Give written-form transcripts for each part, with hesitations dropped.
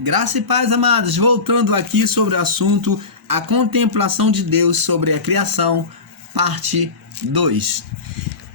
Graça e paz, amados. Voltando aqui sobre o assunto a contemplação de Deus sobre a criação, parte 2.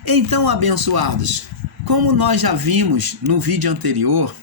Então, abençoados, como nós já vimos no vídeo anterior,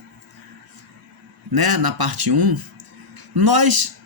na parte 1, nós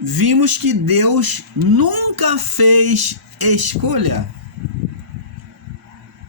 vimos que Deus nunca fez escolha.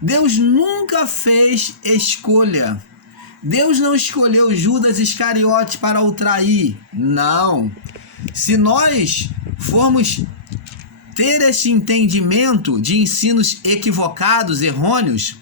Deus nunca fez escolha. Deus não escolheu Judas Iscariote para o trair. Não. Se nós formos ter esse entendimento de ensinos equivocados, errôneos,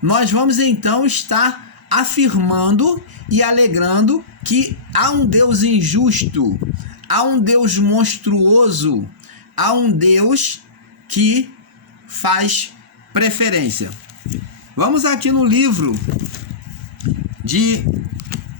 nós vamos então estar afirmando e alegrando que há um Deus injusto, há um Deus monstruoso, há um Deus que faz preferência. Vamos aqui no livro de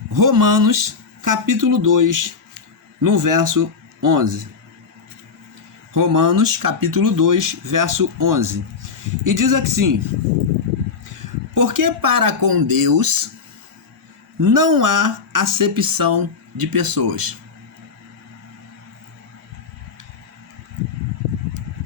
Romanos, capítulo 2, no verso 11. Romanos, capítulo 2, verso 11. E diz assim: porque para com Deus não há acepção de pessoas.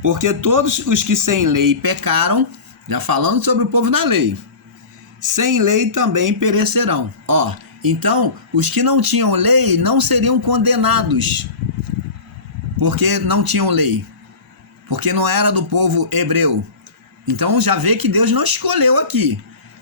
Porque todos os que sem lei pecaram, já falando sobre o povo na lei, sem lei também perecerão. Então, os que não tinham lei não seriam condenados, porque não tinham lei, porque não era do povo hebreu. Então, já vê que Deus não escolheu aqui.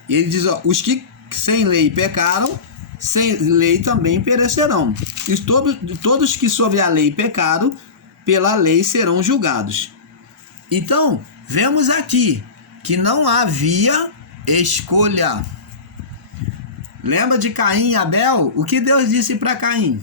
Ele diz, os que sem lei pecaram, sem lei também perecerão. E todos que sobre a lei pecaram, pela lei serão julgados. Então, vemos aqui que não havia escolha. Lembra de Caim e Abel? O que Deus disse para Caim?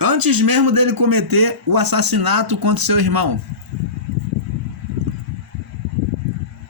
Antes mesmo dele cometer o assassinato contra seu irmão.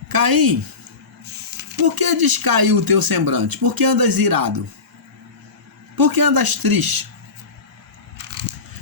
Caim, por que descaiu o teu semblante? Por que andas irado? Por que andas triste?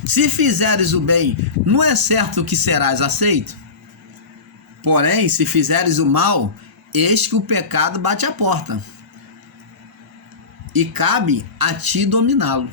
Se fizeres o bem, não é certo que serás aceito? Porém, se fizeres o mal, eis que o pecado bate à porta, e cabe a ti dominá-lo.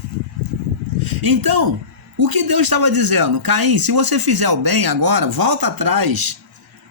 Então, o que Deus estava dizendo? Caim, se você fizer o bem agora, volta atrás,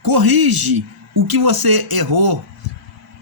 corrige o que você errou,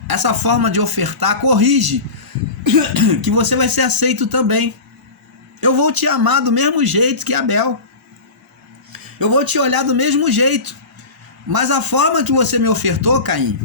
essa forma de ofertar, corrige, que você vai ser aceito também. Eu vou te amar do mesmo jeito que Abel. Eu vou te olhar do mesmo jeito. Mas a forma que você me ofertou, Caim,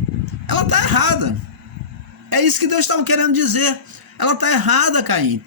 ela está errada. É isso que Deus estava querendo dizer. Ela está errada, Caim.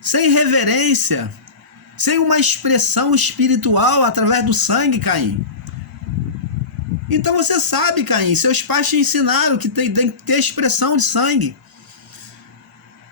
Sem reverência, sem uma expressão espiritual através do sangue, Caim. Então você sabe, Caim, seus pais te ensinaram que tem que ter expressão de sangue.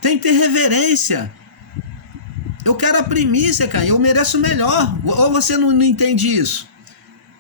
Tem que ter reverência. Eu quero a primícia, Caim, eu mereço melhor. Ou você não entende isso?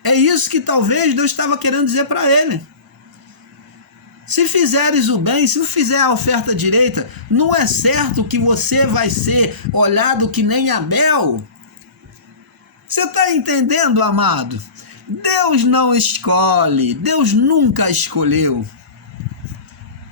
É isso que talvez Deus estava querendo dizer para ele. Se fizeres o bem, se fizer a oferta direita, não é certo que você vai ser olhado que nem Abel? Você está entendendo, amado? Deus não escolhe, Deus nunca escolheu.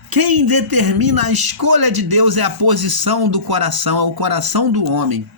Quem determina a escolha de Deus é a posição do coração, é o coração do homem.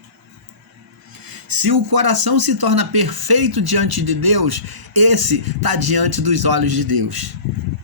Se o coração se torna perfeito diante de Deus, esse está diante dos olhos de Deus.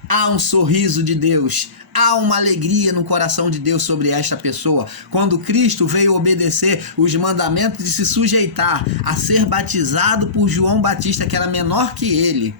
Há um sorriso de Deus, há uma alegria no coração de Deus sobre esta pessoa. Quando Cristo veio obedecer os mandamentos de se sujeitar a ser batizado por João Batista, que era menor que ele,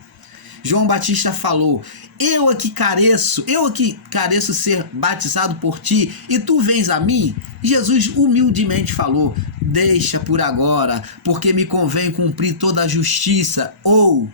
João Batista falou: eu aqui careço ser batizado por ti, e tu vens a mim? Jesus humildemente falou: deixa por agora, porque me convém cumprir toda a justiça, ou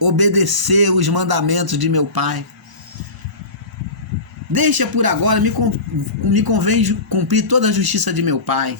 obedecer os mandamentos de meu Pai. Deixa por agora, me convém cumprir toda a justiça de meu Pai.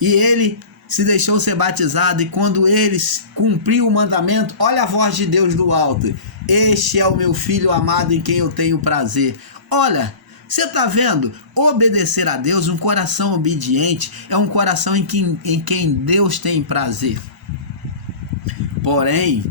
E ele se deixou ser batizado, e quando ele cumpriu o mandamento, olha a voz de Deus do alto: este é o meu filho amado em quem eu tenho prazer. Olha, você está vendo? Obedecer a Deus, um coração obediente, é um coração em quem Deus tem prazer. Porém,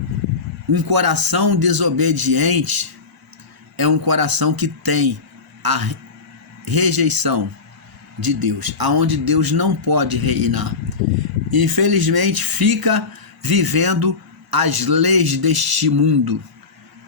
um coração desobediente é um coração que tem a rejeição de Deus, aonde Deus não pode reinar. Infelizmente, fica vivendo as leis deste mundo,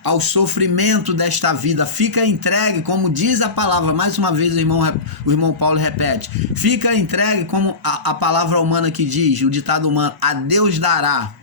ao sofrimento desta vida, fica entregue, como diz a palavra, mais uma vez o irmão Paulo repete, fica entregue como a palavra humana que diz, o ditado humano, a Deus dará,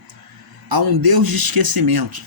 a um Deus de esquecimento.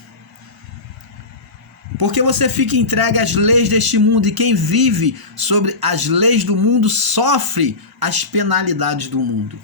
Porque você fica entregue às leis deste mundo, e quem vive sobre as leis do mundo sofre as penalidades do mundo.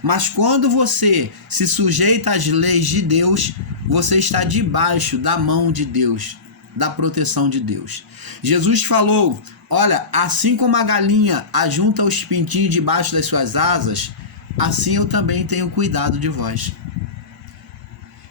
Mas quando você se sujeita às leis de Deus, você está debaixo da mão de Deus, da proteção de Deus. Jesus falou, olha, assim como a galinha ajunta os pintinhos debaixo das suas asas, assim eu também tenho cuidado de vós.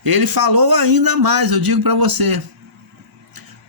Ele falou ainda mais, eu digo para você,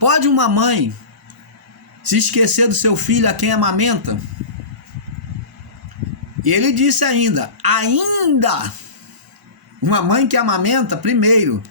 pode uma mãe se esquecer do seu filho a quem amamenta? E ele disse ainda, uma mãe que amamenta, primeiro,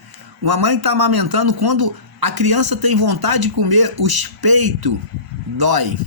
uma mãe que está amamentando, quando a criança tem vontade de comer, os peitos dói.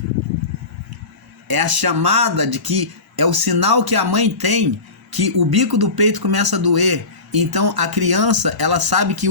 É a chamada de que, é o sinal que a mãe tem, que o bico do peito começa a doer. Então a criança, ela sabe que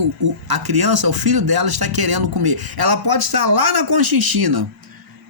a criança, o filho dela, está querendo comer. Ela pode estar lá na conchinchina,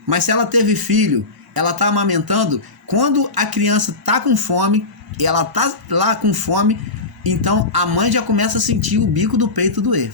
mas se ela teve filho, ela está amamentando, quando a criança está com fome, ela está lá com fome, então a mãe já começa a sentir o bico do peito doer.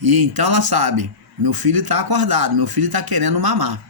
E então ela sabe, meu filho está acordado, meu filho está querendo mamar.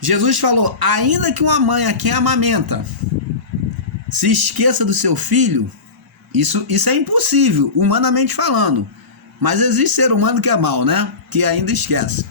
Jesus falou, ainda que uma mãe a quem amamenta se esqueça do seu filho, isso é impossível, humanamente falando. Mas existe ser humano que é mau, né? Que ainda esquece.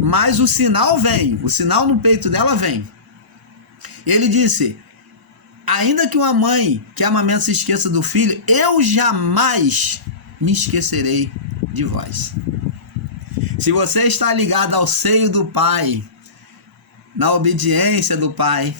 Mas o sinal vem, o sinal no peito dela vem. Ele disse, ainda que uma mãe que amamenta se esqueça do filho, eu jamais me esquecerei de vós. Se você está ligado ao seio do Pai, na obediência do Pai,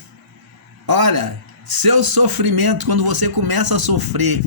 olha, seu sofrimento, quando você começa a sofrer,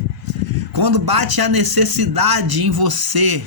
quando bate a necessidade em você,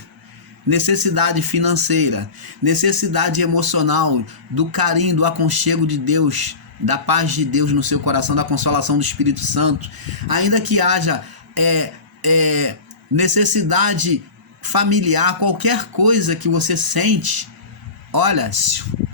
necessidade financeira, necessidade emocional, do carinho, do aconchego de Deus, da paz de Deus no seu coração, da consolação do Espírito Santo, ainda que haja necessidade familiar, qualquer coisa que você sente, olha,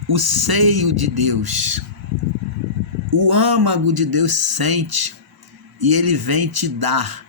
o seio de Deus, o âmago de Deus sente, e ele vem te dar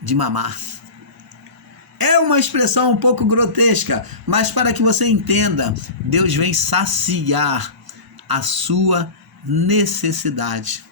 de mamar. É uma expressão um pouco grotesca, mas para que você entenda, Deus vem saciar a sua necessidade.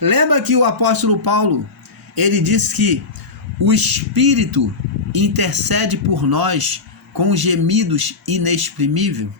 Lembra que o apóstolo Paulo, ele disse que o Espírito intercede por nós com gemidos inexprimíveis?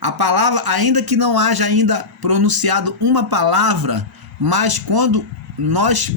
A palavra, ainda que não haja ainda pronunciado uma palavra, mas quando nós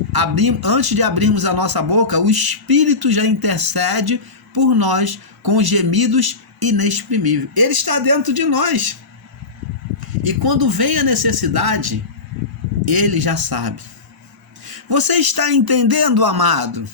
antes de abrirmos a nossa boca, o Espírito já intercede por nós com gemidos inexprimíveis. Ele está dentro de nós. E quando vem a necessidade, ele já sabe. Você está entendendo, amado?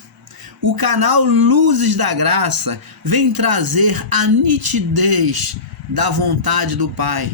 O canal Luzes da Graça vem trazer a nitidez da vontade do Pai.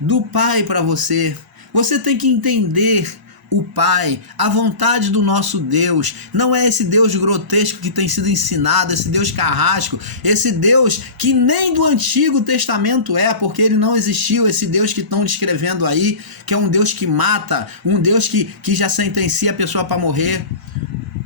Do Pai para você. Você tem que entender o Pai, a vontade do nosso Deus. Não é esse Deus grotesco que tem sido ensinado, esse Deus carrasco, esse Deus que nem do Antigo Testamento é, porque ele não existiu, esse Deus que estão descrevendo aí, que é um Deus que mata, um Deus que já sentencia a pessoa para morrer,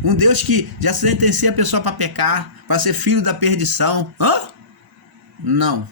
um Deus que já sentencia a pessoa para pecar, para ser filho da perdição. Não.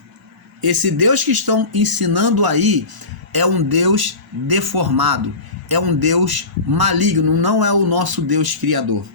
Esse Deus que estão ensinando aí é um Deus deformado, é um Deus maligno, não é o nosso Deus criador.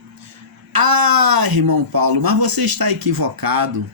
Irmão Paulo, mas você está equivocado.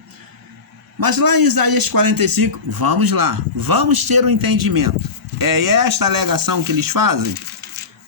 Mas lá em Isaías 45, vamos lá, vamos ter um entendimento. É esta alegação que eles fazem?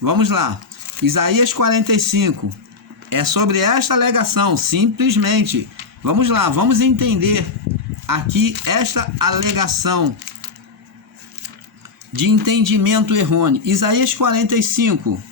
Vamos lá, Isaías 45, é sobre esta alegação, simplesmente. Vamos lá, vamos entender aqui esta alegação de entendimento errôneo. Isaías 45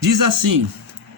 diz assim,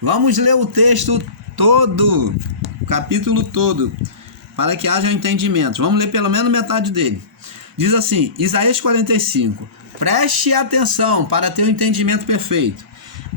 vamos ler o texto todo, o capítulo todo, para que haja um entendimento. Vamos ler pelo menos metade dele. Diz assim, Isaías 45. Preste atenção para ter o entendimento perfeito.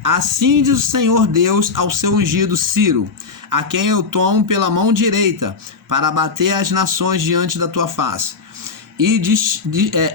Assim diz o Senhor Deus ao seu ungido Ciro, a quem eu tomo pela mão direita, para bater as nações diante da tua face, e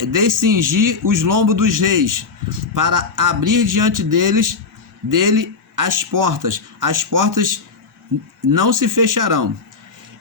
descingir os lombos dos reis, para abrir diante dele as portas não se fecharão.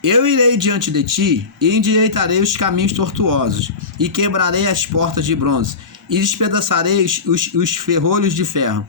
Eu irei diante de ti e endireitarei os caminhos tortuosos, e quebrarei as portas de bronze, e despedaçarei os ferrolhos de ferro.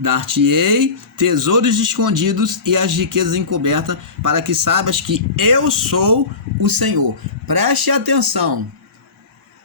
Dar-te-ei tesouros escondidos e as riquezas encobertas, para que saibas que eu sou o Senhor. Preste atenção.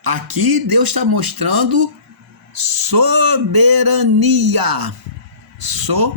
Aqui Deus está mostrando soberania. Soberania.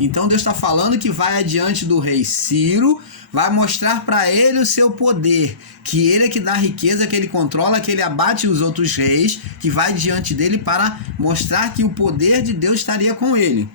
Então Deus está falando que vai adiante do rei Ciro, vai mostrar para ele o seu poder, que ele é que dá riqueza, que ele controla, que ele abate os outros reis, que vai diante dele para mostrar que o poder de Deus estaria com ele.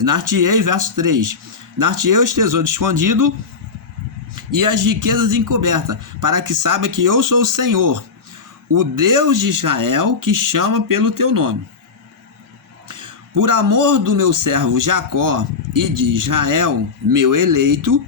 Dar-te-ei, verso 3, dar-te-ei os tesouros escondidos e as riquezas encobertas, para que saiba que eu sou o Senhor, o Deus de Israel, que chama pelo teu nome. Por amor do meu servo Jacó e de Israel, meu eleito,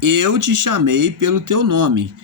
eu te chamei pelo teu nome.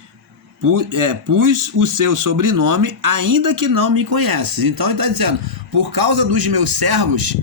Pus o seu sobrenome, ainda que não me conheces. Então ele está dizendo, por causa dos meus servos,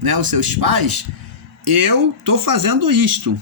né, os seus pais, eu estou fazendo isto.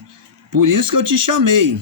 Por isso que eu te chamei.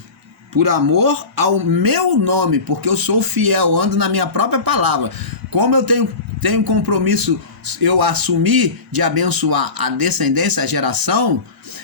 Por amor ao meu nome, porque eu sou fiel, ando na minha própria palavra. Como eu tenho compromisso, eu assumi de abençoar a descendência, a geração,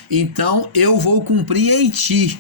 então eu vou cumprir em ti.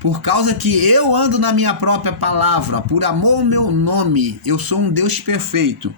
Por causa que eu ando na minha própria palavra, por amor ao meu nome, eu sou um Deus perfeito.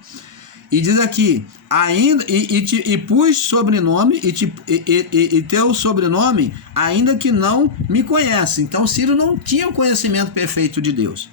E diz aqui, ainda e pus sobrenome e teu sobrenome, ainda que não me conhece. Então Ciro não tinha o conhecimento perfeito de Deus.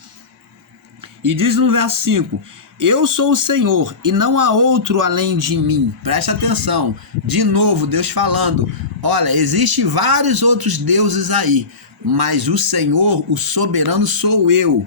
E diz no verso 5, eu sou o Senhor e não há outro além de mim. Presta atenção, de novo Deus falando, olha, existem vários outros deuses aí, mas o Senhor, o soberano sou eu.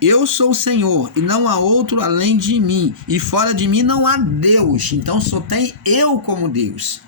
Eu sou o Senhor e não há outro além de mim, e fora de mim não há Deus, então só tem eu como Deus.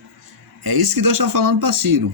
É isso que Deus está falando para Ciro.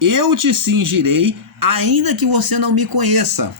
Eu te cingirei, ainda que você não me conheça,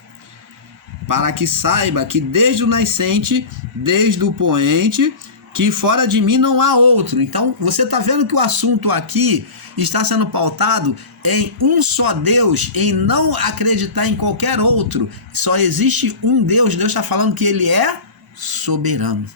para que saiba que desde o nascente, desde o poente, que fora de mim não há outro. Então você está vendo que o assunto aqui está sendo pautado em um só Deus, em não acreditar em qualquer outro. Só existe um Deus. Deus está falando que ele é soberano.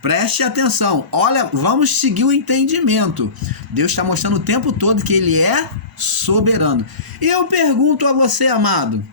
Preste atenção. Olha, vamos seguir o entendimento. Deus está mostrando o tempo todo que ele é soberano. E eu pergunto a você, amado,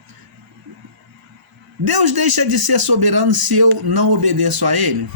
Deus deixa de ser soberano se eu não obedeço a ele?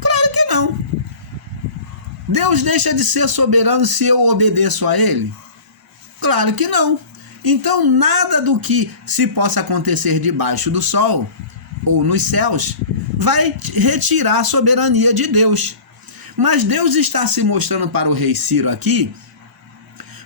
Claro que não. Deus deixa de ser soberano se eu obedeço a ele? Claro que não. Então, nada do que se possa acontecer debaixo do sol ou nos céus vai retirar a soberania de Deus. Mas Deus está se mostrando para o rei Ciro aqui,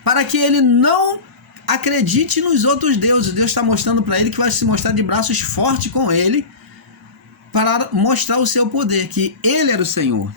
para que ele não acredite nos outros deuses. Deus está mostrando para ele que vai se mostrar de braços fortes com ele, para mostrar o seu poder, que ele era o Senhor.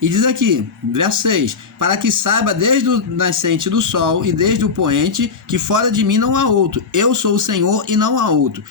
E diz aqui, verso 6, para que saiba desde o nascente do sol e desde o poente, que fora de mim não há outro. Eu sou o Senhor e não há outro.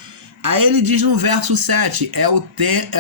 Aí ele diz no verso 7, é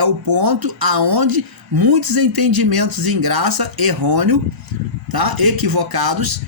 o ponto aonde muitos entendimentos em graça, errôneo, tá? Equivocados,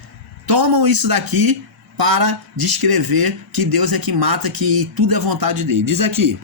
tomam isso daqui para descrever que Deus é que mata, que tudo é vontade dele. Diz aqui,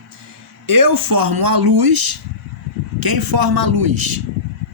eu formo a luz. Quem forma a luz?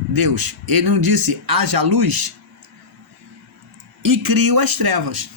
Deus. Ele não disse haja luz? E crio as trevas.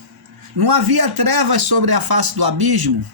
Não havia trevas sobre a face do abismo?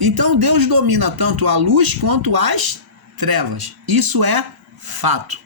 Então Deus domina tanto a luz quanto as trevas. Isso é fato.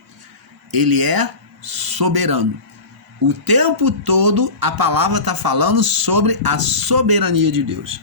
Ele é soberano. O tempo todo a palavra está falando sobre a soberania de Deus.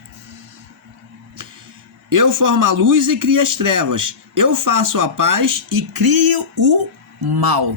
Eu formo a luz e crio as trevas. Eu faço a paz e crio o mal.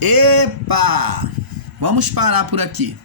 Epa! Vamos parar por aqui.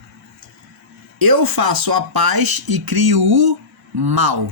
Eu faço a paz e crio o mal.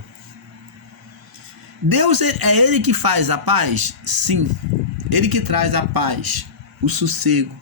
Deus é Ele que faz a paz? Sim. Ele que traz a paz, o sossego.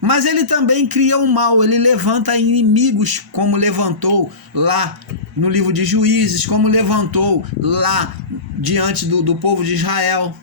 Mas Ele também cria o mal. Ele levanta inimigos, como levantou lá no livro de Juízes, como levantou lá diante do povo de Israel,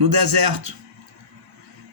no deserto.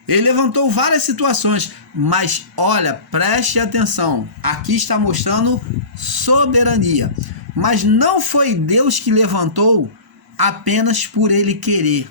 Ele levantou várias situações, mas olha, preste atenção, aqui está mostrando soberania. Mas não foi Deus que levantou apenas por Ele querer,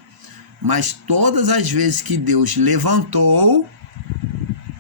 mas todas as vezes que Deus levantou,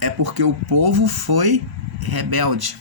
é porque o povo foi rebelde.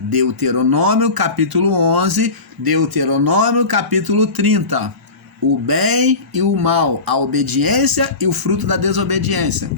Deuteronômio capítulo 11, Deuteronômio capítulo 30. O bem e o mal, a obediência e o fruto da desobediência.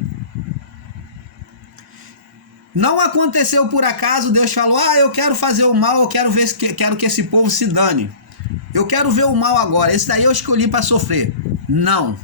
Não aconteceu por acaso, Deus falou, eu quero fazer o mal, quero que esse povo se dane. Eu quero ver o mal agora, esse daí eu escolhi para sofrer. Não.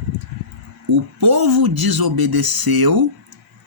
O povo desobedeceu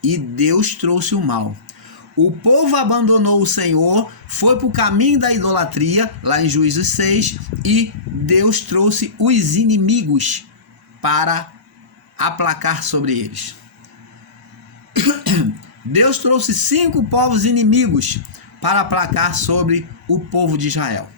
e Deus trouxe o mal. O povo abandonou o Senhor, foi para o caminho da idolatria, lá em Juízes 6, e Deus trouxe os inimigos para aplacar sobre eles. Deus trouxe 5 povos inimigos para aplacar sobre o povo de Israel.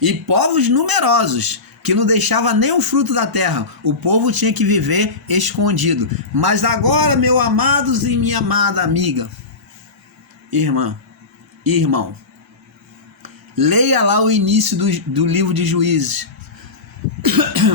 E povos numerosos, que não deixava nem o fruto da terra. O povo tinha que viver escondido. Mas agora, meus amados e minha amada amiga, irmã, irmão, leia lá o início do livro de Juízes.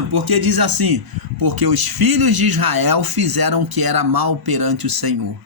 Porque diz assim, porque os filhos de Israel fizeram o que era mal perante o Senhor.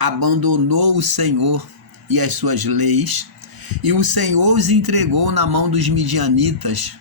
Abandonou o Senhor e as suas leis, e o Senhor os entregou na mão dos midianitas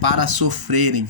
para sofrerem.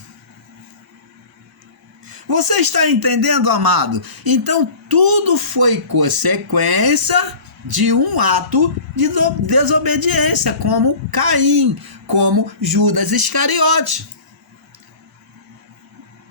Você está entendendo, amado? Então tudo foi consequência de um ato de desobediência, como Caim, como Judas Iscariote.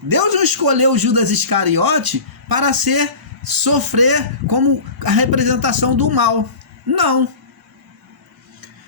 Deus não escolheu Judas Iscariote para sofrer como a representação do mal. Não.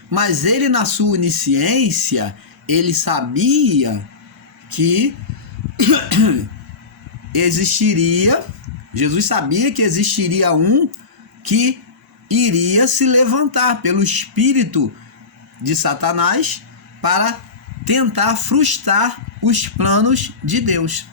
Mas ele, na sua onisciência, ele sabia que Jesus sabia que existiria um que iria se levantar pelo espírito de Satanás para tentar frustrar os planos de Deus.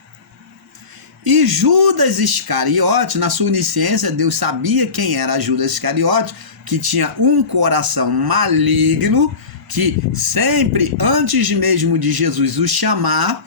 E Judas Iscariote, na sua onisciência, Deus sabia quem era Judas Iscariote, que tinha um coração maligno, que sempre, antes mesmo de Jesus o chamar,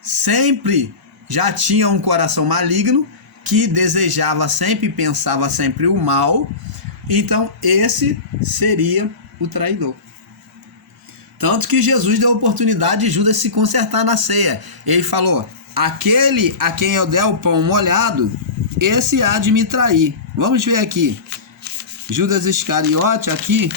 sempre já tinha um coração maligno, que desejava sempre, pensava sempre o mal. Então esse seria o traidor. Tanto que Jesus deu a oportunidade de Judas se consertar na ceia. Ele falou, aquele a quem eu der o pão molhado, esse há de me trair. Vamos ver aqui. Judas Iscariote aqui,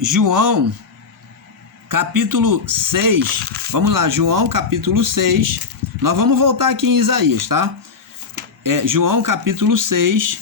João capítulo 6, vamos lá, João capítulo 6, nós vamos voltar aqui em Isaías, tá? João capítulo 6,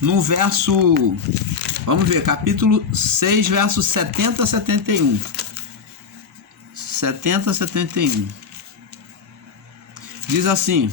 no verso, vamos ver, capítulo 6, verso 70 a 71. 70 a 71. Diz assim,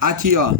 aqui ó,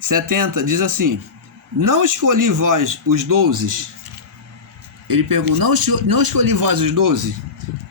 70 diz assim, não escolhi vós os 12, ele pergunta, não escolhi vós os 12,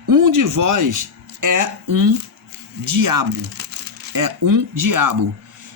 um de vós é um diabo,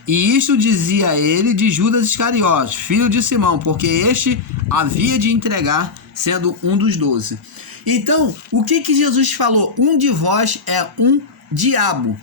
e isto dizia ele de Judas Iscariote, filho de Simão, porque este havia de entregar, sendo um dos 12. Então, o que Jesus falou? Um de vós é um diabo.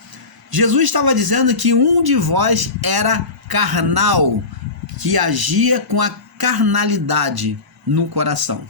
Jesus estava dizendo que um de vós era carnal, que agia com a carnalidade no coração.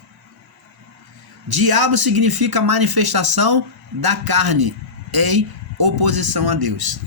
Diabo significa manifestação da carne em oposição a Deus.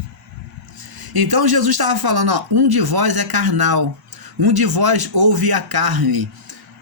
Então Jesus estava falando, um de vós é carnal, um de vós ouve a carne,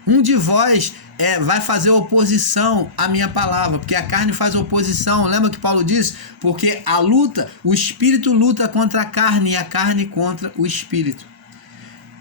Um de vós vai fazer oposição à minha palavra, porque a carne faz oposição. Lembra que Paulo disse? Porque a luta, o espírito luta contra a carne e a carne contra o espírito.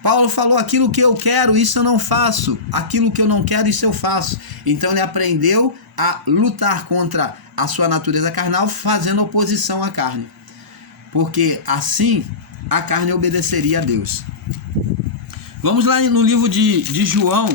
Paulo falou: aquilo que eu quero, isso eu não faço. Aquilo que eu não quero, isso eu faço. Então ele aprendeu a lutar contra a sua natureza carnal, fazendo oposição à carne. Porque assim a carne obedeceria a Deus. Vamos lá no livro de João,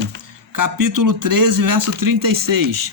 capítulo 13, verso 36.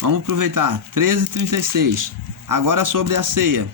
Vamos aproveitar. 13, 36. Agora sobre a ceia.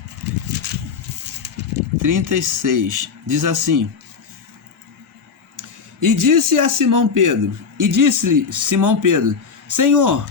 36. Diz assim: E disse-lhe Simão Pedro, Senhor,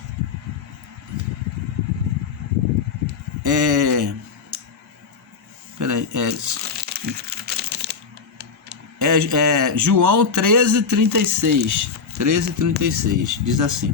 João 13, 36. 13, 36. Diz assim: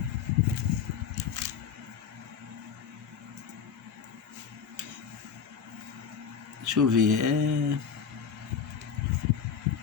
deixa eu ver.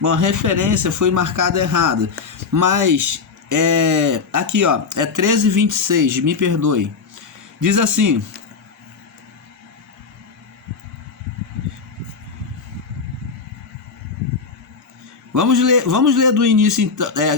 Bom, a referência foi marcada errada, mas aqui, ó, é 13, 26. Me perdoe. Diz assim: Vamos ler do início,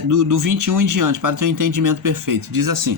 do 21 em diante, para ter um entendimento perfeito. Diz assim: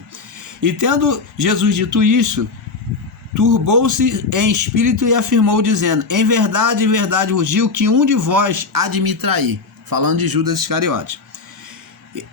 E tendo Jesus dito isso, turbou-se em espírito e afirmou, dizendo: em verdade vos digo que um de vós há de me trair. Falando de Judas Iscariote.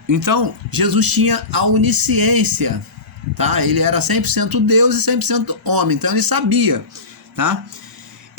Então, Jesus tinha a onisciência, tá? Ele era 100% Deus e 100% homem, então ele sabia, tá?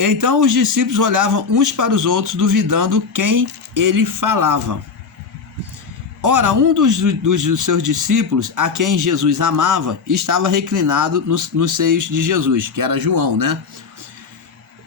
Então os discípulos olhavam uns para os outros, duvidando quem ele falava. Ora, um dos seus discípulos, a quem Jesus amava, estava reclinado nos seios de Jesus, que era João, né?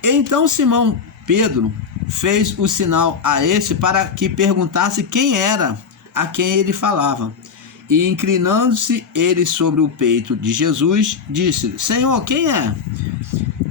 Então Simão Pedro fez o sinal a esse para que perguntasse quem era a quem ele falava. E inclinando-se ele sobre o peito de Jesus, disse: Senhor, quem é?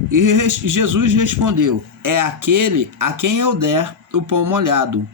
E Jesus respondeu: é aquele a quem eu der o pão molhado,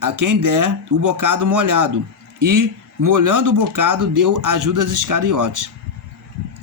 a quem der o bocado molhado. E, molhando o bocado, deu a Judas Iscariote.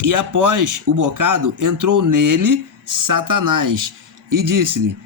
E após o bocado, entrou nele Satanás, e disse-lhe,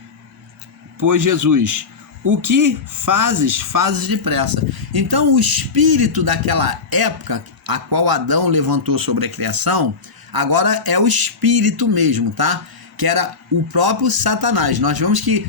pois Jesus: o que fazes depressa. Então o espírito daquela época, a qual Adão levantou sobre a criação, agora é o espírito mesmo, tá? Que era o próprio Satanás. Nós vemos que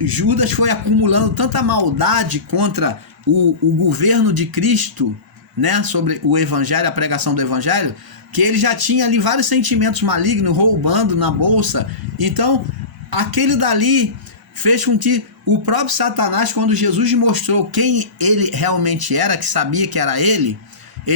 Judas foi acumulando tanta maldade contra o governo de Cristo, né? Sobre o evangelho, a pregação do evangelho, que ele já tinha ali vários sentimentos malignos, roubando na bolsa. Então, aquele dali fez com que o próprio Satanás, quando Jesus mostrou quem ele realmente era, que sabia que era ele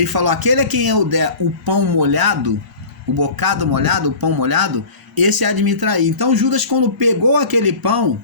falou: aquele a quem eu der o pão molhado, o bocado molhado, o pão molhado, esse há de me trair. Então Judas, quando pegou aquele pão,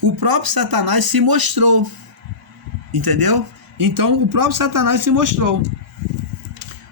o próprio Satanás se mostrou, entendeu? Então o próprio Satanás se mostrou.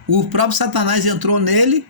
O próprio Satanás entrou nele,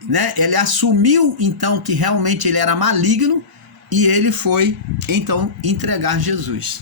né? Ele assumiu então que realmente ele era maligno, e ele foi então entregar Jesus.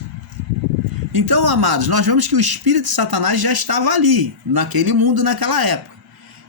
Então, amados, nós vemos que o espírito de Satanás já estava ali, naquele mundo, naquela época.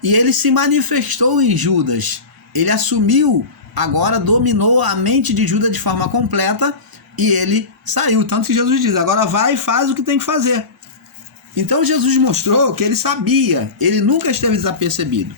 E ele se manifestou em Judas. Ele assumiu, agora dominou a mente de Judas de forma completa, e ele saiu. Tanto que Jesus diz: agora vai e faz o que tem que fazer. Então Jesus mostrou que ele sabia, ele nunca esteve desapercebido.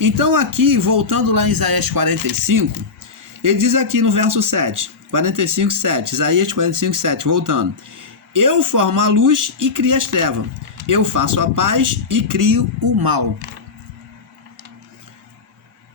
Então aqui, voltando lá em Isaías 45, ele diz aqui no verso 7, 45, 7, Isaías 45, 7, voltando: eu formo a luz e crio as trevas, eu faço a paz e crio o mal.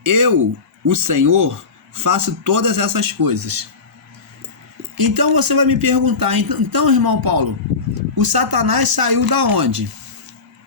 Eu, o Senhor, faço todas essas coisas. Então você vai me perguntar: então, irmão Paulo, o Satanás saiu da onde?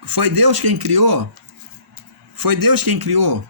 Foi Deus quem criou? Foi Deus quem criou?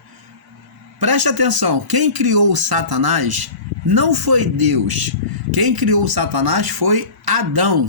Preste atenção, quem criou o Satanás não foi Deus. Quem criou o Satanás foi Adão,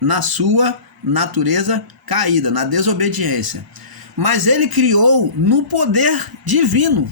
na sua natureza caída, na desobediência. Mas ele criou no poder divino.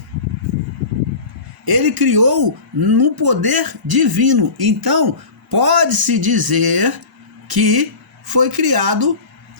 Ele criou no poder divino. Então, pode-se dizer que foi criado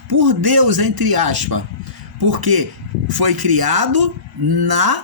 por Deus, entre aspas, porque foi criado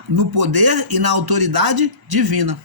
no poder e na autoridade divina.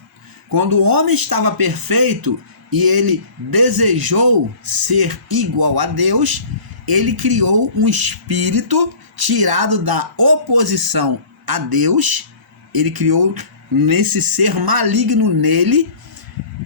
Quando o homem estava perfeito e ele desejou ser igual a Deus, ele criou um espírito tirado da oposição a Deus. Ele criou nesse ser maligno nele,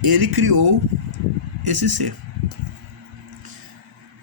ele criou esse ser.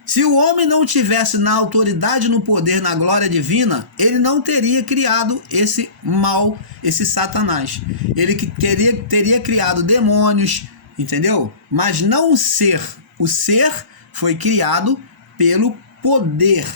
Se o homem não tivesse na autoridade, no poder, na glória divina, ele não teria criado esse mal, esse Satanás. Ele teria criado demônios, entendeu? Mas não o ser. O ser foi criado pelo poder,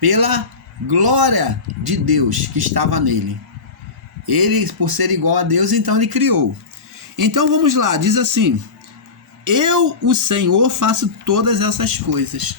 pela glória de Deus que estava nele. Ele, por ser igual a Deus, então ele criou. Então vamos lá, diz assim: eu, o Senhor, faço todas essas coisas.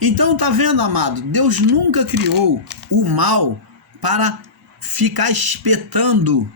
Então, tá vendo, amado? Deus nunca criou o mal para ficar espetando,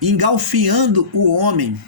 engalfiando o homem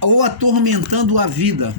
ou atormentando a vida.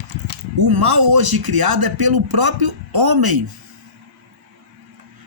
O mal hoje criado é pelo próprio homem.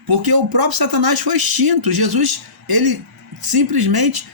Porque o próprio Satanás foi extinto. Jesus, ele simplesmente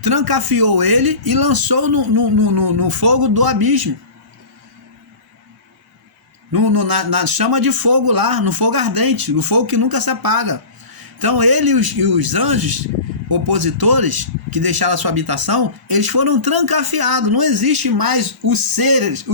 trancafiou ele e lançou no fogo do abismo. Na chama de fogo lá, no fogo ardente, no fogo que nunca se apaga. Então ele e os anjos opositores que deixaram a sua habitação, eles foram trancafiados. Não existe mais os seres,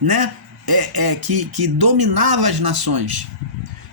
né, que dominavam as nações.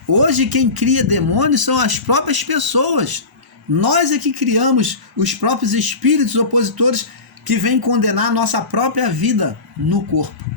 Hoje quem cria demônios são as próprias pessoas. Nós é que criamos os próprios espíritos opositores que vêm condenar a nossa própria vida no corpo.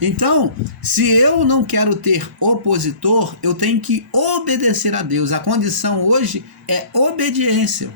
Então, se eu não quero ter opositor, eu tenho que obedecer a Deus. A condição hoje é obediência,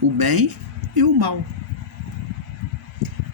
o bem e o mal.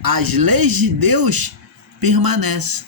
As leis de Deus permanecem.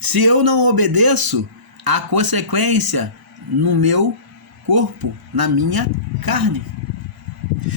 Se eu não obedeço, há consequência no meu corpo, na minha carne.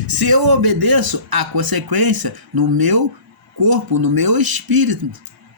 Se eu obedeço, há consequência no meu corpo, no meu espírito.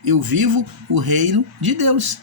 Eu vivo o reino de Deus.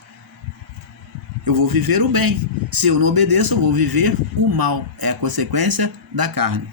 Eu vou viver o bem. Se eu não obedeço, eu vou viver o mal. É a consequência da carne.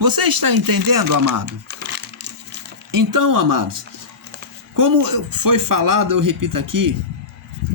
Você está entendendo, amado? Então, amados, como foi falado, eu repito aqui,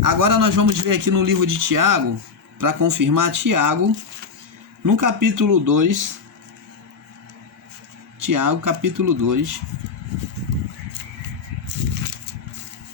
agora nós vamos ver aqui no livro de Tiago, para confirmar, Tiago, no capítulo 2, Tiago, capítulo 2,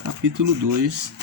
capítulo 2,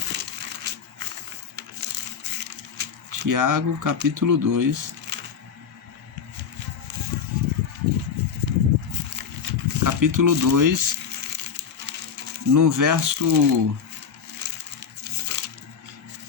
Tiago, capítulo 2, capítulo 2, no verso,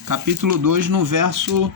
capítulo 2, no verso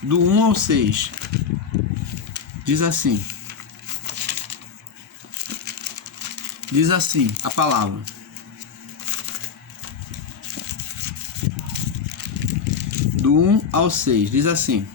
do 1 ao 6, diz assim a palavra: do 1 ao 6, diz assim: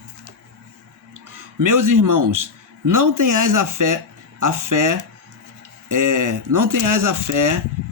meus irmãos, não tenhais a fé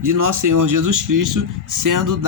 de nosso Senhor Jesus Cristo, sendo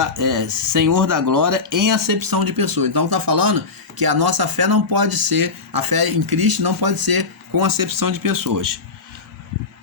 Senhor da glória, em acepção de pessoas. Então está falando que a nossa fé não pode ser, a fé em Cristo não pode ser com acepção de pessoas.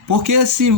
Porque se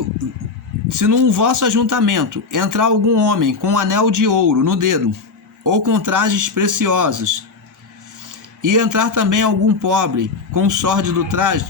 num vosso ajuntamento entrar algum homem com um anel de ouro no dedo, ou com trajes preciosos, e entrar também algum pobre com sórdido traje,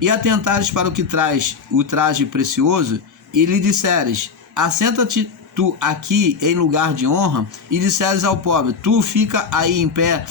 e atentares para o que traz o traje precioso, e lhe disseres: assenta-te tu aqui em lugar de honra, e disseres ao pobre: tu fica aí em pé,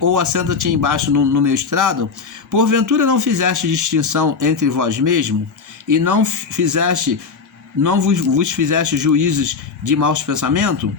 ou assenta-te embaixo no meu estrado, porventura não fizeste distinção entre vós mesmos, e não vos fizeste juízos de maus pensamentos?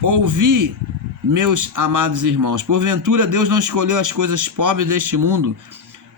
Ouvi, meus amados irmãos, porventura Deus não escolheu as coisas pobres deste mundo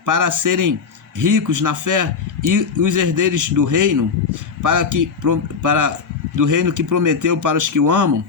para serem ricos na fé e os herdeiros do reino, do reino que prometeu para os que o amam?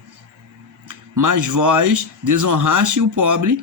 Mas vós desonraste o pobre.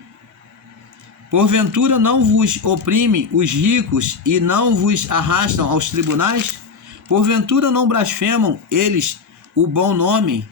Porventura não vos oprimem os ricos e não vos arrastam aos tribunais? Porventura não blasfemam eles o bom nome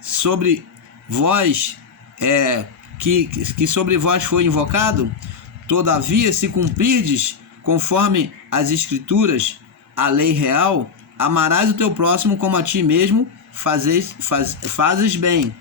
sobre vós, que sobre vós foi invocado, todavia, se cumprirdes conforme as Escrituras, a lei real, amarás o teu próximo como a ti mesmo, fazes bem.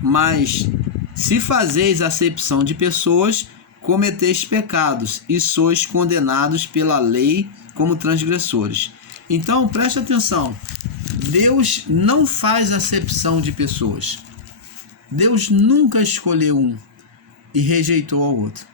Mas se fazeis acepção de pessoas, cometeis pecados e sois condenados pela lei como transgressores. Então, preste atenção. Deus não faz acepção de pessoas. Deus nunca escolheu um e rejeitou ao outro.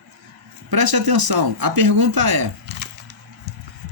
Preste atenção. A pergunta é: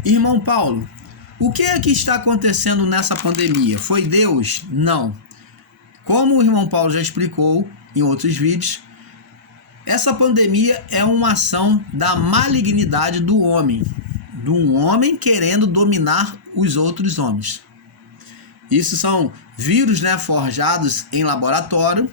irmão Paulo, o que é que está acontecendo nessa pandemia? Foi Deus? Não. Como o irmão Paulo já explicou em outros vídeos, essa pandemia é uma ação da malignidade do homem, de um homem querendo dominar os outros homens. Isso são vírus, forjados em laboratório,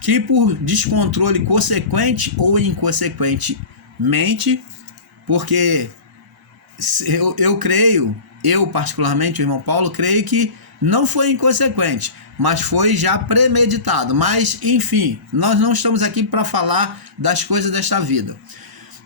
que por descontrole consequente ou inconsequentemente, porque eu particularmente, o irmão Paulo, creio que não foi inconsequente, mas foi já premeditado. Mas, enfim, nós não estamos aqui para falar das coisas desta vida.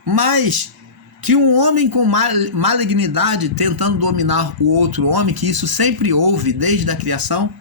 Mas que um homem com malignidade tentando dominar o outro homem, que isso sempre houve desde a criação.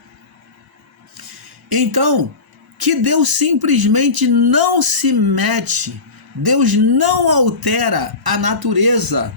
Então, que Deus simplesmente não se mete, Deus não altera a natureza.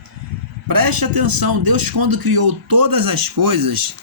Preste atenção, Deus, quando criou todas as coisas,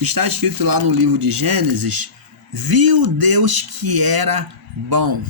está escrito lá no livro de Gênesis, viu Deus que era bom.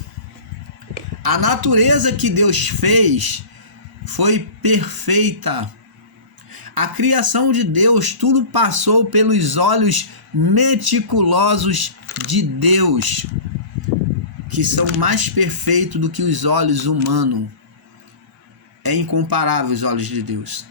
A natureza que Deus fez foi perfeita. A criação de Deus, tudo passou pelos olhos meticulosos de Deus, que são mais perfeitos do que os olhos humanos. É incomparável os olhos de Deus.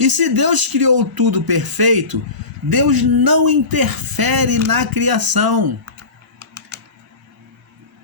E se Deus criou tudo perfeito, Deus não interfere na criação.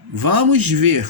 Vamos ver.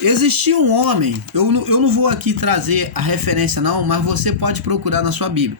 Existia um homem, eu não vou aqui trazer a referência não, mas você pode procurar na sua Bíblia.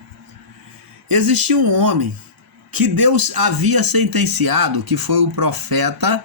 Existia um homem que Deus havia sentenciado, que foi o profeta,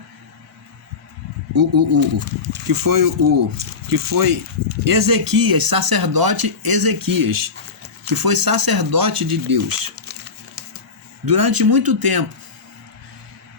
que foi Ezequias, sacerdote Ezequias, que foi sacerdote de Deus durante muito tempo.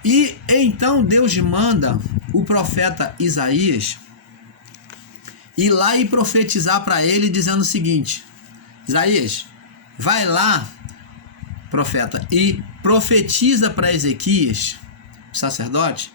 E então Deus manda o profeta Isaías ir lá e profetizar para ele, dizendo o seguinte: Isaías, vai lá, profeta, e profetiza para Ezequias, o sacerdote,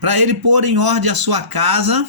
para ele pôr em ordem a sua casa,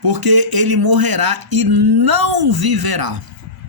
porque ele morrerá e não viverá.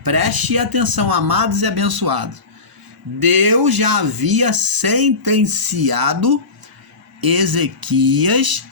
Preste atenção, amados e abençoados. Deus já havia sentenciado Ezequias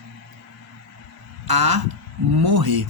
a morrer.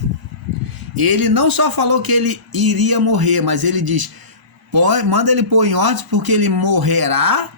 Ele não só falou que ele iria morrer, mas ele diz: manda ele pôr em ordem, porque ele morrerá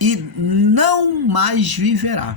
e não mais viverá.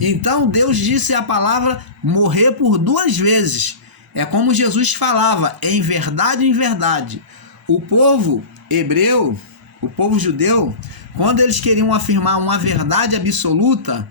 Então Deus disse a palavra morrer por 2 vezes. É como Jesus falava, em verdade, o povo hebreu, o povo judeu, quando eles queriam afirmar uma verdade absoluta,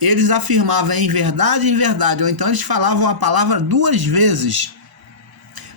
eles afirmavam em verdade, ou então eles falavam a palavra 2 vezes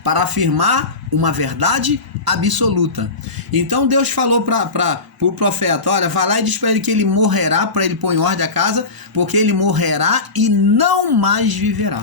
para afirmar uma verdade absoluta. Então Deus falou para o profeta: olha, vai lá e diz para ele que ele morrerá, para ele pôr em ordem a casa, porque ele morrerá e não mais viverá.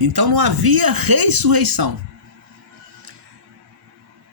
Então não havia ressurreição.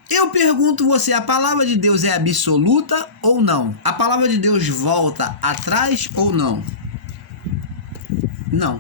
Eu pergunto você, a palavra de Deus é absoluta ou não? A palavra de Deus volta atrás ou não? Não.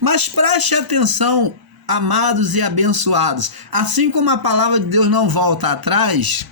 Mas preste atenção, amados e abençoados. Assim como a palavra de Deus não volta atrás,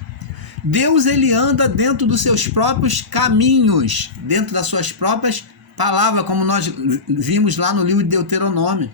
Deus, ele anda dentro dos seus próprios caminhos, dentro das suas próprias palavras, como nós vimos lá no livro de Deuteronômio.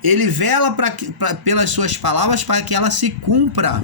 Ele vela pelas suas palavras para que ela se cumpra.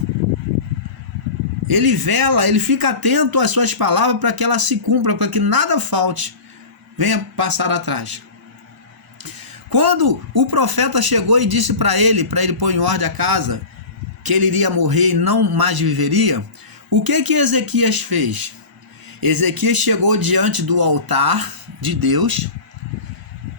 Ele vela, ele fica atento às suas palavras para que ela se cumpra, para que nada falte, venha passar atrás. Quando o profeta chegou e disse para ele pôr em ordem a casa, que ele iria morrer e não mais viveria, O que Ezequias fez? Ezequias chegou diante do altar de Deus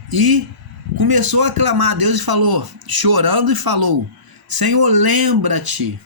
e começou a clamar a Deus e falou, chorando e falou, Senhor, lembra-te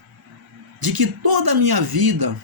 de que toda a minha vida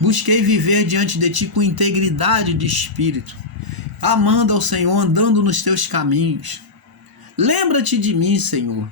busquei viver diante de ti com integridade de espírito, amando ao Senhor, andando nos teus caminhos. Lembra-te de mim, Senhor,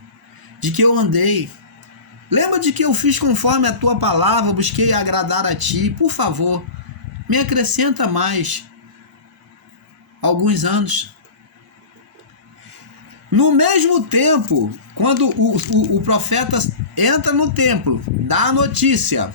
de que eu andei. Lembra de que eu fiz conforme a tua palavra, busquei agradar a ti. Por favor, me acrescenta mais alguns anos. No mesmo tempo, quando o profeta entra no templo, dá a notícia,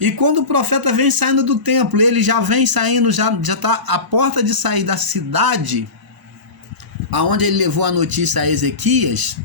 e quando o profeta vem saindo do templo, ele já vem saindo, já está à porta de sair da cidade, aonde ele levou a notícia a Ezequias.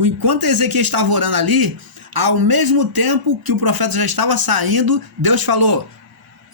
Enquanto Ezequias estava orando ali, ao mesmo tempo que o profeta já estava saindo, Deus falou,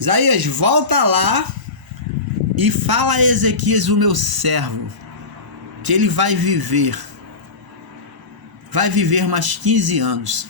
Isaías, volta lá e fala a Ezequias, o meu servo, que ele vai viver mais 15 anos.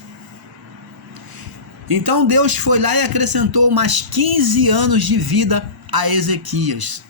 Então Deus foi lá e acrescentou mais 15 anos de vida a Ezequias.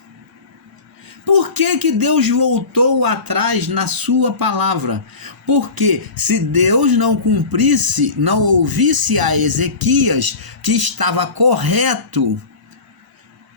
Por que Deus voltou atrás na sua palavra? Porque se Deus não cumprisse, não ouvisse a Ezequias, que estava correto,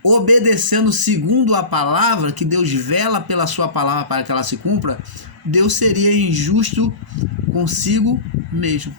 obedecendo segundo a palavra, que Deus vela pela sua palavra para que ela se cumpra, Deus seria injusto consigo mesmo.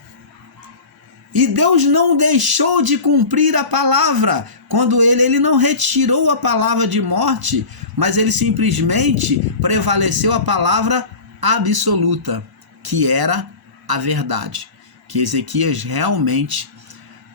E Deus não deixou de cumprir a palavra. Quando ele não retirou a palavra de morte, mas ele simplesmente prevaleceu a palavra absoluta, que era a verdade, que Ezequias realmente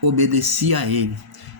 obedecia a ele.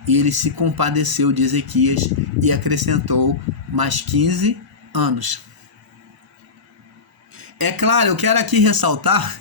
E ele se compadeceu de Ezequias e acrescentou mais 15 anos. É claro, eu quero aqui ressaltar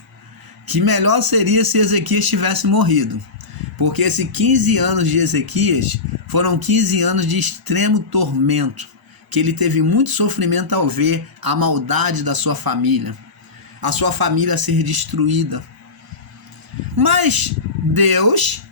que melhor seria se Ezequias tivesse morrido, porque esses 15 anos de Ezequias foram 15 anos de extremo tormento, que ele teve muito sofrimento ao ver a maldade da sua família, a sua família ser destruída. Mas Deus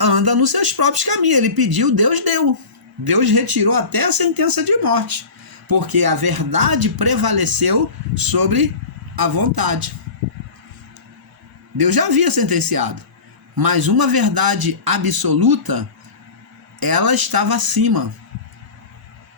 anda nos seus próprios caminhos. Ele pediu, Deus deu. Deus retirou até a sentença de morte, porque a verdade prevaleceu sobre a vontade. Deus já havia sentenciado, mas uma verdade absoluta, ela estava acima.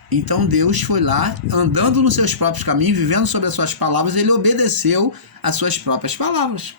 Então Deus foi lá, andando nos seus próprios caminhos, vivendo sobre as suas palavras, ele obedeceu às suas próprias palavras.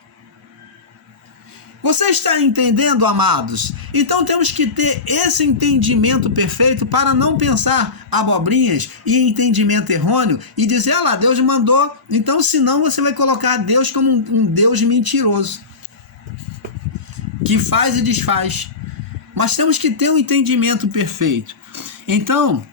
Você está entendendo, amados? Então temos que ter esse entendimento perfeito para não pensar abobrinhas e entendimento errôneo e dizer, lá, Deus mandou, então senão você vai colocar Deus como um Deus mentiroso, que faz e desfaz. Mas temos que ter um entendimento perfeito. Então,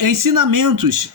ensinamentos,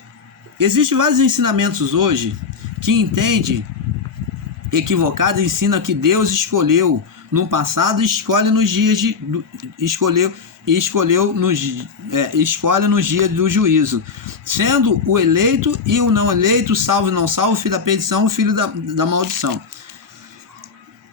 existem vários ensinamentos hoje que entendem equivocado, ensina que Deus escolheu no passado e escolhe nos dias escolhe nos dias do juízo, sendo o eleito e o não eleito, o salvo e não salvo, o filho da perdição, o filho da maldição.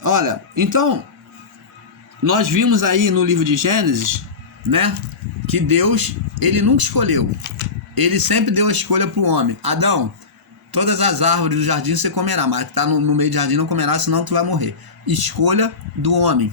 Olha, então nós vimos aí no livro de Gênesis, né, que Deus, ele nunca escolheu, ele sempre deu a escolha para o homem. Adão, todas as árvores do jardim você comerá, mas que está no meio do jardim não comerá, senão tu vai morrer. Escolha do homem.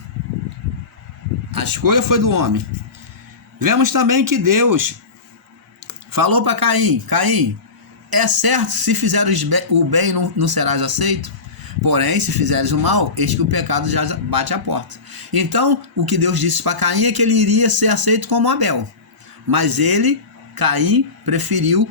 A escolha foi do homem. Vemos também que Deus falou para Caim, Caim, é certo, se fizeres o bem não serás aceito, porém se fizeres o mal, eis que o pecado já bate à porta. Então o que Deus disse para Caim é que ele iria ser aceito como Abel, mas Caim preferiu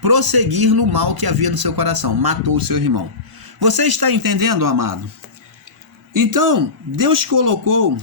prosseguir no mal que havia no seu coração, matou o seu irmão. Você está entendendo, amado? Então, Deus colocou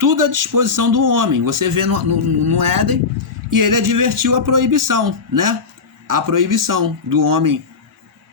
tudo à disposição do homem. Você vê no Éden, e ele advertiu a proibição, né? A proibição do homem,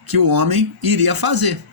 que o homem iria fazer.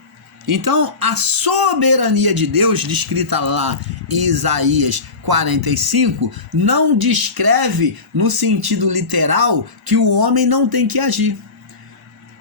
Então, a soberania de Deus, descrita lá em Isaías 45, não descreve no sentido literal que o homem não tem que agir.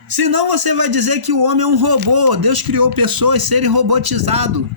Senão você vai dizer que o homem é um robô. Deus criou pessoas serem robotizados.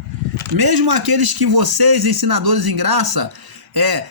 Mesmo aqueles que vocês, ensinadores em graça,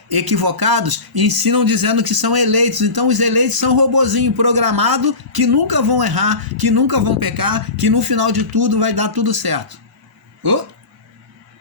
equivocados, ensinam dizendo que são eleitos. Então os eleitos são robozinho programado que nunca vão errar, que nunca vão pecar, que no final de tudo vai dar tudo certo.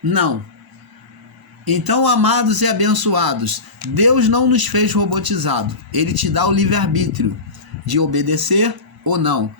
Não. Então, amados e abençoados, Deus não nos fez robotizado. Ele te dá o livre-arbítrio de obedecer ou não.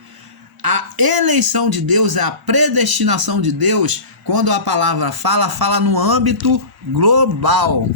A eleição de Deus é a predestinação de Deus. Quando a palavra fala no âmbito global.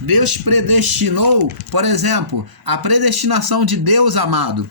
Deus predestinou, por exemplo, a predestinação de Deus, amado.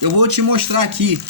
Eu vou te mostrar aqui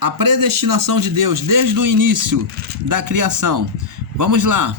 a predestinação de Deus desde o início da criação. Vamos lá.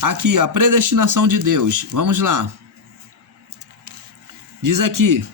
Aqui, a predestinação de Deus. Vamos lá. Diz aqui,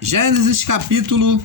Gênesis capítulo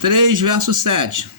3, verso 7.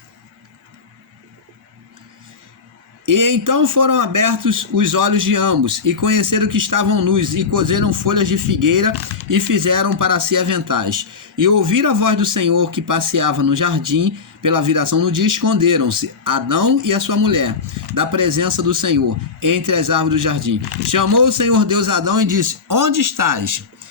E então foram abertos os olhos de ambos, e conheceram que estavam nus, e coseram folhas de figueira, e fizeram para si aventais. E ouviram a voz do Senhor que passeava no jardim, pela viração do dia, esconderam-se, Adão e a sua mulher, da presença do Senhor, entre as árvores do jardim. Chamou o Senhor Deus Adão e disse: Onde estás?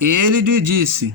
Ele lhe disse: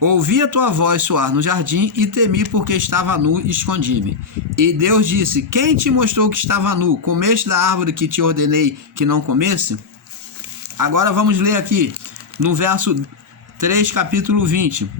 Ouvi a tua voz soar no jardim e temi porque estava nu e escondi-me. E Deus disse: Quem te mostrou que estava nu? Comeste da árvore que te ordenei que não comesse? Agora vamos ler aqui no verso 3, capítulo 20.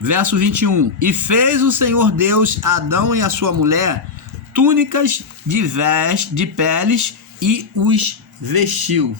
Verso 21. E fez o Senhor Deus Adão e a sua mulher túnicas de peles e os vestiu.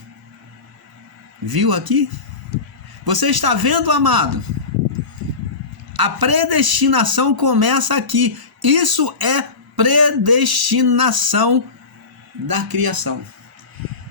Viu aqui? Você está vendo, amado? A predestinação começa aqui. Isso é predestinação da criação.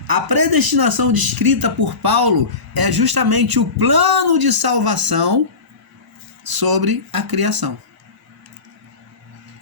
A predestinação descrita por Paulo é justamente o plano de salvação sobre a criação.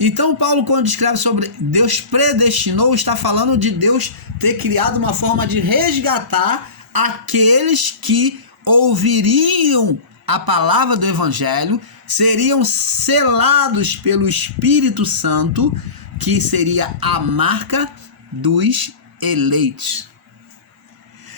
Então Paulo, quando descreve sobre Deus predestinou, está falando de Deus ter criado uma forma de resgatar aqueles que ouviriam a palavra do Evangelho, seriam selados pelo Espírito Santo, que seria a marca dos eleitos.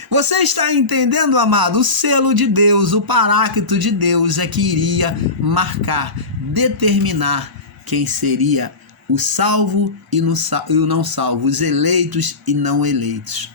Você está entendendo, amado? O selo de Deus, o paráclito de Deus é que iria marcar, determinar quem seria o salvo e o não salvo, os eleitos e não eleitos.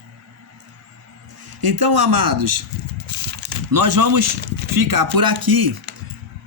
Então, amados, nós vamos ficar por aqui,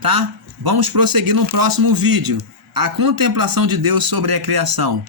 tá? Vamos prosseguir no próximo vídeo, a contemplação de Deus sobre a criação.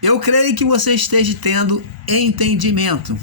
Eu creio que você esteja tendo entendimento,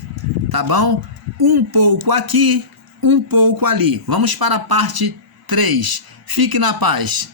tá bom? Um pouco aqui, um pouco ali. Vamos para a parte 3. Fique na paz.